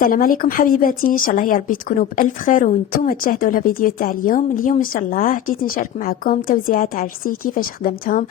السلام عليكم حبيباتي، ان شاء الله يا ربي تكونوا بالف خير وانتم تشاهدوا الفيديو تاع اليوم ان شاء الله جيت نشارك معكم توزيعات عرسي كيفاش خدمتهم.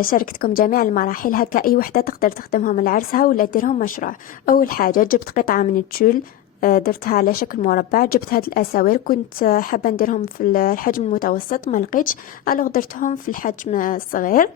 شاركتكم جميع المراحل، هكا اي وحده تقدر تخدمهم لعرسها ولا ديرهم مشروع. اول حاجه جبت قطعه من التول، درتها على شكل مربع. جبت هاد الاساور كنت حابه نديرهم في الحجم المتوسط، ما لقيتش الوغ درتهم في الحجم الصغير.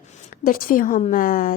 درت فيهم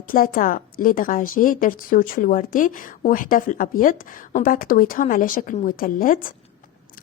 3 لي دراجي، درت 2 في الوردي ووحده في الابيض، ومن بعد طويتهم على شكل مثلث،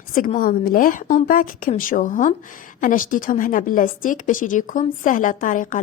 سقموهم مليح ومن بعد كمشوهم. انا شديتهم هنا باللاستيك باش يجيكم سهله طريقه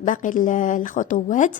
باقي الخطوات.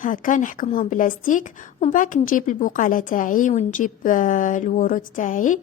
هكا نحكمهم بلاستيك ومن بعد نجيب البقاله تاعي ونجيب الورود تاعي،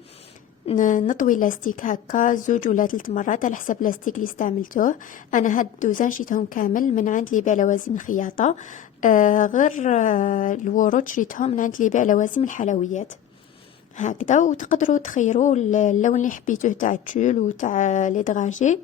نطوي لاستيك هكا 2 ولا 3 مرات على حسب لاستيك اللي استعملتوه. انا هاد الدوزان شريتهم كامل من عند اللي يبيع لوازم الخياطه، غير الورود شريتهم من عند اللي يبيع لوازم الحلويات هكذا. وتقدروا تخيروا اللون اللي حبيتوه تاع التول وتاع لي دراجي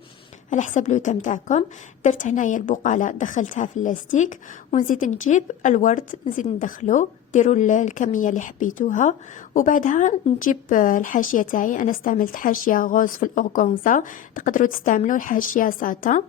على حسب لو تاعكم. درت هنايا البقاله دخلتها في اللاستيك، ونزيد نجيب الورد نزيد ندخلو، ديروا الكميه اللي حبيتوها. وبعدها نجيب الحاشيه تاعي، انا استعملت حاشيه غوز في الاورغانزا، تقدروا تستعملوا الحاشيه ساتا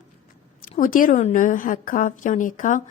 وديروا هكا فيونيكا،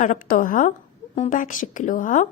ربطوها ومن بعد شكلوها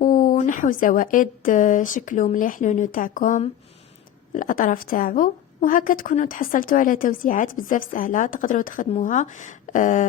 ونحو الزوائد، شكلوا مليح لونو تاعكم الاطراف تاعو. وهكا تكونوا تحصلتوا على توزيعات بزاف سهله، تقدروا تخدموها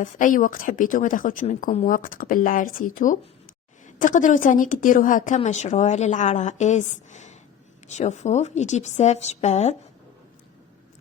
في اي وقت حبيتوا، ما تاخذش منكم وقت قبل العرسيتو. تقدروا تاني ديروها كمشروع للعرائس، شوفوا يجي بزاف شباب.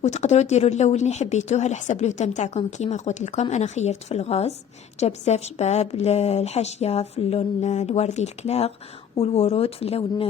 وتقدروا ديروا اللون اللي حبيتوه على حسب اللون تاعكم، كيما قلت لكم انا خيرت في الغاز، جاب بزاف شباب. الحاشيه في اللون الوردي الكلاغ، والورود في اللون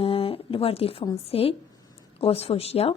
الوردي الفونسي غوز فوشيا.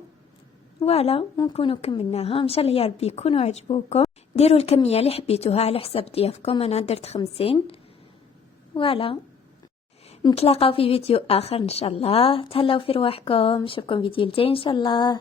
فوالا ونكونوا كملناها ان شاء الله يا ربي يكونوا عجبوكم. ديروا الكميه اللي حبيتوها على حساب ضيافكم، انا درت 50. فوالا نتلاقاو في فيديو اخر ان شاء الله. تهلاو في رواحكم، نشوفكم فيديو الجاي ان شاء الله.